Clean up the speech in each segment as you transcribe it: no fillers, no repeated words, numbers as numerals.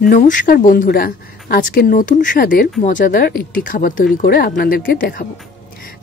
নমস্কার বন্ধুরা, আজকে নতুন স্বাদের মজাদার একটি খাবার তৈরি করে আপনাদেরকে দেখাবো।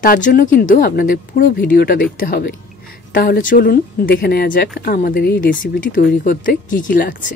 তার জন্য কিন্তু আপনাদের পুরো ভিডিওটা দেখতে হবে। তাহলে চলুন দেখে নেওয়া যাক আমাদের এই রেসিপিটি তৈরি করতে কি কি লাগছে।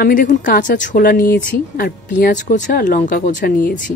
আমি দেখুন কাঁচা ছোলা নিয়েছি, আর পেঁয়াজ কোচা আর লঙ্কা কোচা নিয়েছি।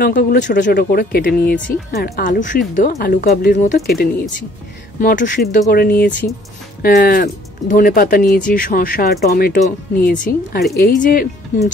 লঙ্কাগুলো ছোট ছোট করে কেটে নিয়েছি, আর আলু সিদ্ধ আলু কাবলির মতো কেটে নিয়েছি। মটর সিদ্ধ করে নিয়েছি, ধনে পাতা নিয়েছি, শসা, টমেটো নিয়েছি। আর এই যে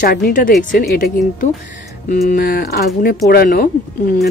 চাটনিটা দেখছেন, এটা কিন্তু আগুনে পোড়ানো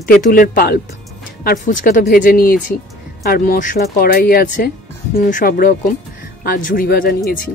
তেঁতুলের পাল্প। আর ফুচকা তো ভেজে নিয়েছি, আর মশলা কড়াই আছে সব রকম, আর ঝুড়ি ভাজা নিয়েছি।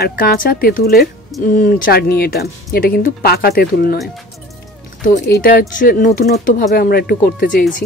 আর কাঁচা তেঁতুলের চাটনি, এটা কিন্তু পাকা তেঁতুল নয়। তো এটা হচ্ছে নতুনত্বভাবে আমরা একটু করতে চেয়েছি।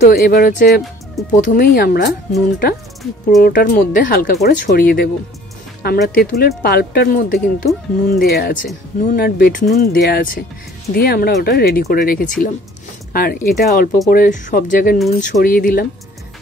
তো এবার হচ্ছে প্রথমেই আমরা নুনটা পুরোটার মধ্যে হালকা করে ছড়িয়ে দেব। আমরা তেঁতুলের পাল্পটার মধ্যে কিন্তু নুন দেয়া আছে, নুন আর বেট নুন দেয়া আছে, দিয়ে আমরা ওটা রেডি করে রেখেছিলাম। আর এটা অল্প করে সব জায়গায় নুন ছড়িয়ে দিলাম,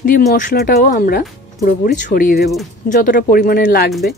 দিয়ে মশলাটাও আমরা পুরোপুরি ছড়িয়ে দেব। যতটা পরিমাণে লাগবে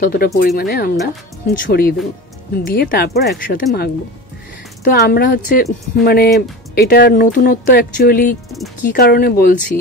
ততটা পরিমাণে আমরা ছড়িয়ে দেব, দিয়ে তারপর একসাথে মাখবো। তো আমরা হচ্ছে এটা নতুনত্ব অ্যাকচুয়ালি কি কারণে বলছি,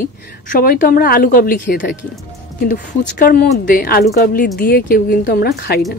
সবাই তো আমরা আলু কাবলি খেয়ে থাকি, কিন্তু ফুচকার মধ্যে আলু কাবলি দিয়ে কেউ কিন্তু আমরা খাই না।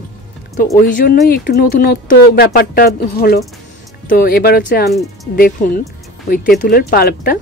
তো ওই জন্যই একটু নতুনত্ব ব্যাপারটা হলো। তো এবার হচ্ছে দেখুন, ওই তেঁতুলের পাল্পটা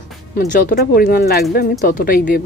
যতটা পরিমাণ লাগবে আমি ততটাই দেব।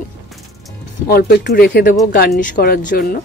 অল্প একটু রেখে দেব গার্নিশ করার জন্য।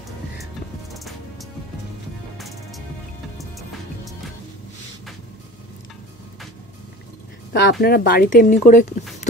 তা আপনারা বাড়িতে এমনি করে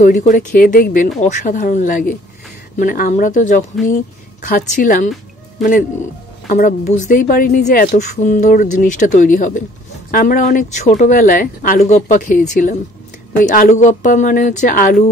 তৈরি করে খেয়ে দেখবেন, অসাধারণ লাগে। আমরা তো যখনই খাচ্ছিলাম, আমরা বুঝতেই পারিনি যে এত সুন্দর জিনিসটা তৈরি হবে। আমরা অনেক ছোটবেলায় আলু গপ্পা খেয়েছিলাম। ওই আলু গপ্পা হচ্ছে আলু,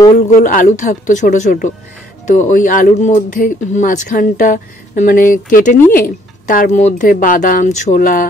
গোল গোল আলু থাকতো ছোট ছোট। তো ওই আলুর মধ্যে মাঝখানটা কেটে নিয়ে তার মধ্যে বাদাম, ছোলা,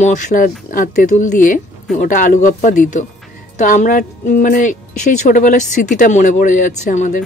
মশলা আর তেঁতুল দিয়ে ওটা আলু গপ্পা দিত। তো আমরা সেই ছোটবেলার স্মৃতিটা মনে পড়ে যাচ্ছে আমাদের।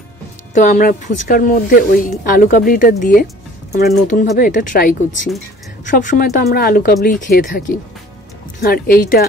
তো আমরা ফুচকার মধ্যে ওই আলু কাবলিটা দিয়ে আমরা নতুনভাবে এটা ট্রাই করছি। সব সময় তো আমরা আলু কাবলি খেয়ে থাকি, আর এইটা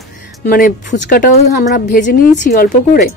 ফুচকাটাও আমরা ভেজে নিয়েছি অল্প করে,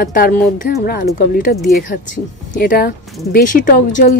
আর তার মধ্যে আমরা আলু কাবলিটা দিয়ে খাচ্ছি। এটা বেশি টক জল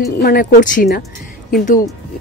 করছি না, কিন্তু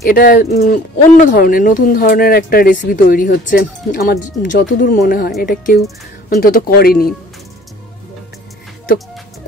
এটা অন্য ধরনের, নতুন ধরনের একটা রেসিপি তৈরি হচ্ছে। আমার যতদূর মনে হয় এটা কেউ অন্তত করেনি। তো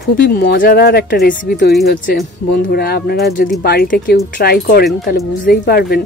খুবই মজাদার একটা রেসিপি তৈরি হচ্ছে বন্ধুরা। আপনারা যদি বাড়িতে কেউ ট্রাই করেন তাহলে বুঝতেই পারবেন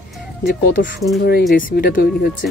যে কত সুন্দর এই রেসিপিটা তৈরি হচ্ছে।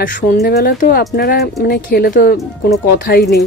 আর সন্ধ্যেবেলা তো আপনারা খেলে তো কোনো কথাই নেই।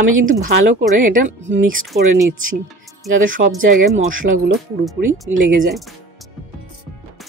আমি কিন্তু ভালো করে এটা মিক্সড করে নিচ্ছি, যাতে সব জায়গায় মশলাগুলো পুরোপুরি লেগে যায়।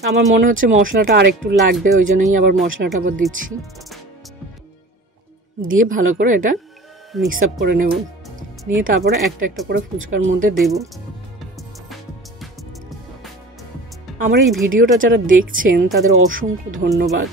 আমার মনে হচ্ছে মশলাটা আর একটু লাগবে, ওই জন্যই আবার মশলাটা আবার দিচ্ছি। দিয়ে ভালো করে এটা মিক্স আপ করে নেব, নিয়ে তারপরে একটা একটা করে ফুচকার মধ্যে দেব। আমার এই ভিডিওটা যারা দেখছেন তাদের অসংখ্য ধন্যবাদ।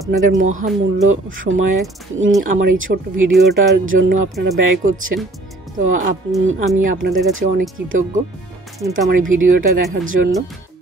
আপনাদের মহামূল্য সময় আমার এই ছোট্ট ভিডিওটার জন্য আপনারা ব্যয় করছেন। তো আমি আপনাদের কাছে অনেক কৃতজ্ঞ কিন্তু আমার এই ভিডিওটা দেখার জন্য।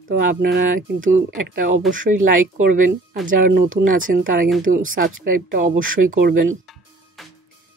তো আপনারা কিন্তু একটা অবশ্যই লাইক করবেন, আর যারা নতুন আছেন তারা কিন্তু সাবস্ক্রাইবটা অবশ্যই করবেন।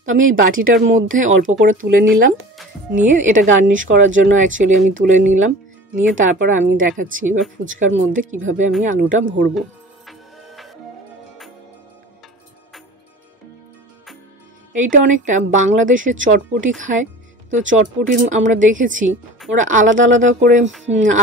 তো আমি এই বাটিটার মধ্যে অল্প করে তুলে নিলাম, নিয়ে এটা গার্নিশ করার জন্য অ্যাকচুয়ালি আমি তুলে নিলাম, নিয়ে তারপর আমি দেখাচ্ছি এবার ফুচকার মধ্যে কিভাবে আমি আলুটা ভরবো। এইটা অনেকটা বাংলাদেশের চটপটি খায়। তো চটপটির আমরা দেখেছি ওরা আলাদা আলাদা করে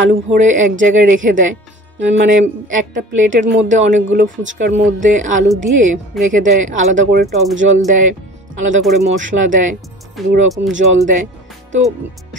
আলু ভরে এক জায়গায় রেখে দেয়, একটা প্লেটের মধ্যে অনেকগুলো ফুচকার মধ্যে আলু দিয়ে রেখে দেয়, আলাদা করে টক জল দেয়, আলাদা করে মশলা দেয়, দু রকম জল দেয়। তো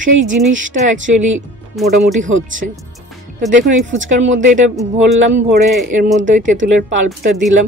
সেই জিনিসটা অ্যাকচুয়ালি মোটামুটি হচ্ছে। তো দেখুন এই ফুচকার মধ্যে এটা ভরলাম, ভরে এর মধ্যে ওই তেঁতুলের পাল্পটা দিলাম,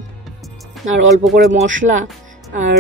আর অল্প করে মশলা আর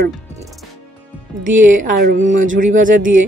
দিয়ে, আর ঝুড়ি ভাজা দিয়ে।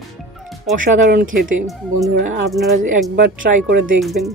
অসাধারণ খেতে বন্ধুরা, আপনারা একবার ট্রাই করে দেখবেন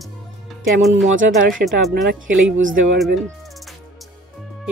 কেমন মজাদার, সেটা আপনারা খেলেই বুঝতে পারবেন।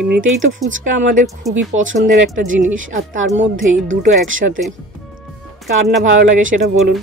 এমনিতেই তো ফুচকা আমাদের খুবই পছন্দের একটা জিনিস, আর তার মধ্যেই দুটো একসাথে কার না ভালো লাগে সেটা বলুন।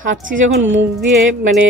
খাচ্ছি যখন মুখ দিয়ে মানে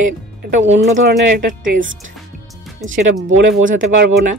একটা অন্য ধরনের একটা টেস্ট, সেটা বলে বোঝাতে পারবো না।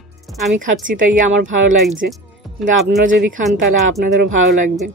আমি খাচ্ছি তাই আমার ভালো লাগছে, কিন্তু আপনারা যদি খান তাহলে আপনাদেরও ভালো লাগবে।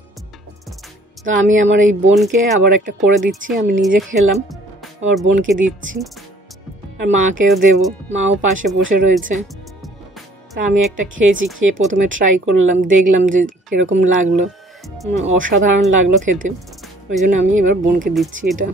তো আমি আমার এই বোনকে আবার একটা করে দিচ্ছি, আমি নিজে খেলাম, আবার বোনকে দিচ্ছি, আর মাকেও দেবো, মাও পাশে বসে রয়েছে। তা আমি একটা খেয়েছি, খেয়ে প্রথমে ট্রাই করলাম, দেখলাম যে কীরকম লাগলো, অসাধারণ লাগলো খেতে, ওই জন্য আমি এবার বোনকে দিচ্ছি এটা।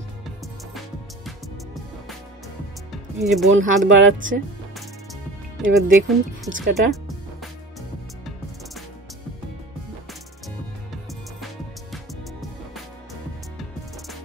এই যে বোন হাত বাড়াচ্ছে, এবার দেখুন ফুচকাটা।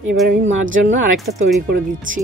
এবার আমি মার জন্য আরেকটা তৈরি করে দিচ্ছি।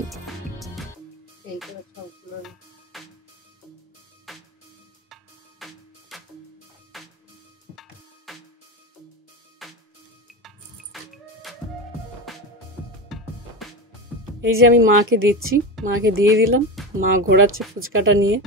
এই যে আমি মাকে দিচ্ছি, মাকে দিয়ে দিলাম, মা ঘোরাচ্ছে ফুচকাটা নিয়ে।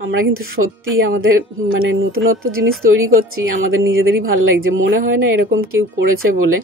আমরা কিন্তু সত্যি আমাদের মানে নতুনত্ব জিনিস তৈরি করছি, আমাদের নিজেদেরই ভালো লাগছে, মনে হয় না এরকম কেউ করেছে বলে।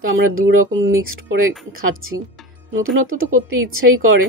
তো আমরা দু রকম মিক্সড করে খাচ্ছি, নতুনত্ব তো করতে ইচ্ছাই করে,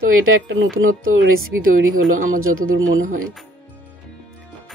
তো এটা একটা নতুনত্ব রেসিপি তৈরি হলো আমার যতদূর মনে হয়।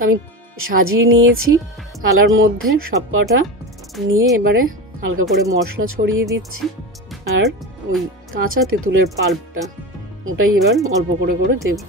আমি সাজিয়ে নিয়েছি থালার মধ্যে সব কটা নিয়ে, এবারে হালকা করে মশলা ছড়িয়ে দিচ্ছি, আর ওই কাঁচা তেঁতুলের পাল্পটা ওটাই এবার অল্প করে করে দেব।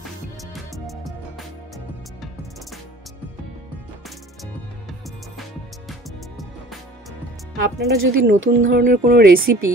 আপনারা যদি নতুন ধরনের কোনো রেসিপি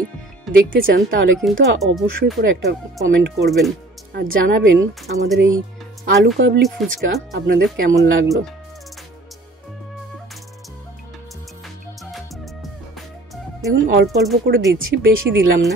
দেখতে চান তাহলে কিন্তু অবশ্যই করে একটা কমেন্ট করবেন, আর জানাবেন আমাদের এই আলু কাবলি ফুচকা আপনাদের কেমন লাগলো। দেখুন অল্প অল্প করে দিচ্ছি, বেশি দিলাম না।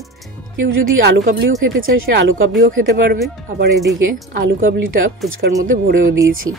কেউ যদি আলু কাবলিও খেতে চায় সে আলু কাবলিও খেতে পারবে, আবার এদিকে আলু কাবলিটা ফুচকার মধ্যে ভরেও দিয়েছি,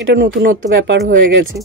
এটা নতুনত্ব ব্যাপার হয়ে গেছে।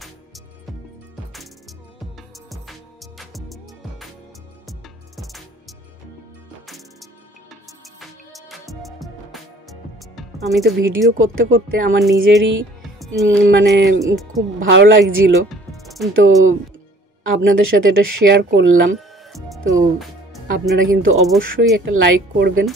আমি তো ভিডিও করতে করতে আমার নিজেরই মানে খুব ভালো লাগছিল, তো আপনাদের সাথে এটা শেয়ার করলাম। তো আপনারা কিন্তু অবশ্যই একটা লাইক করবেন,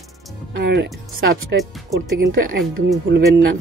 আর সাবস্ক্রাইব করতে কিন্তু একদমই ভুলবেন না।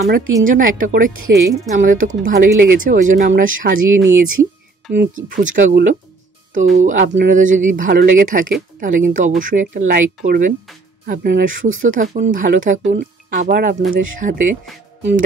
আমরা তিনজন একটা করে খেয়ে আমাদের তো খুব ভালোই লেগেছে, ওই জন্য আমরা সাজিয়ে নিয়েছি ফুচকাগুলো। তো আপনারা যদি ভালো লেগে থাকে তাহলে কিন্তু অবশ্যই একটা লাইক করবেন। আপনারা সুস্থ থাকুন, ভালো থাকুন, আবার আপনাদের সাথে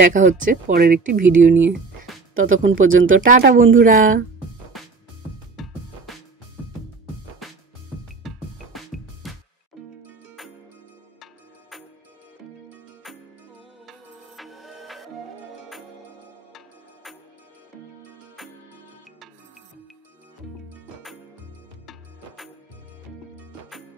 দেখা হচ্ছে পরের একটি ভিডিও নিয়ে। ততক্ষণ পর্যন্ত টাটা বন্ধুরা।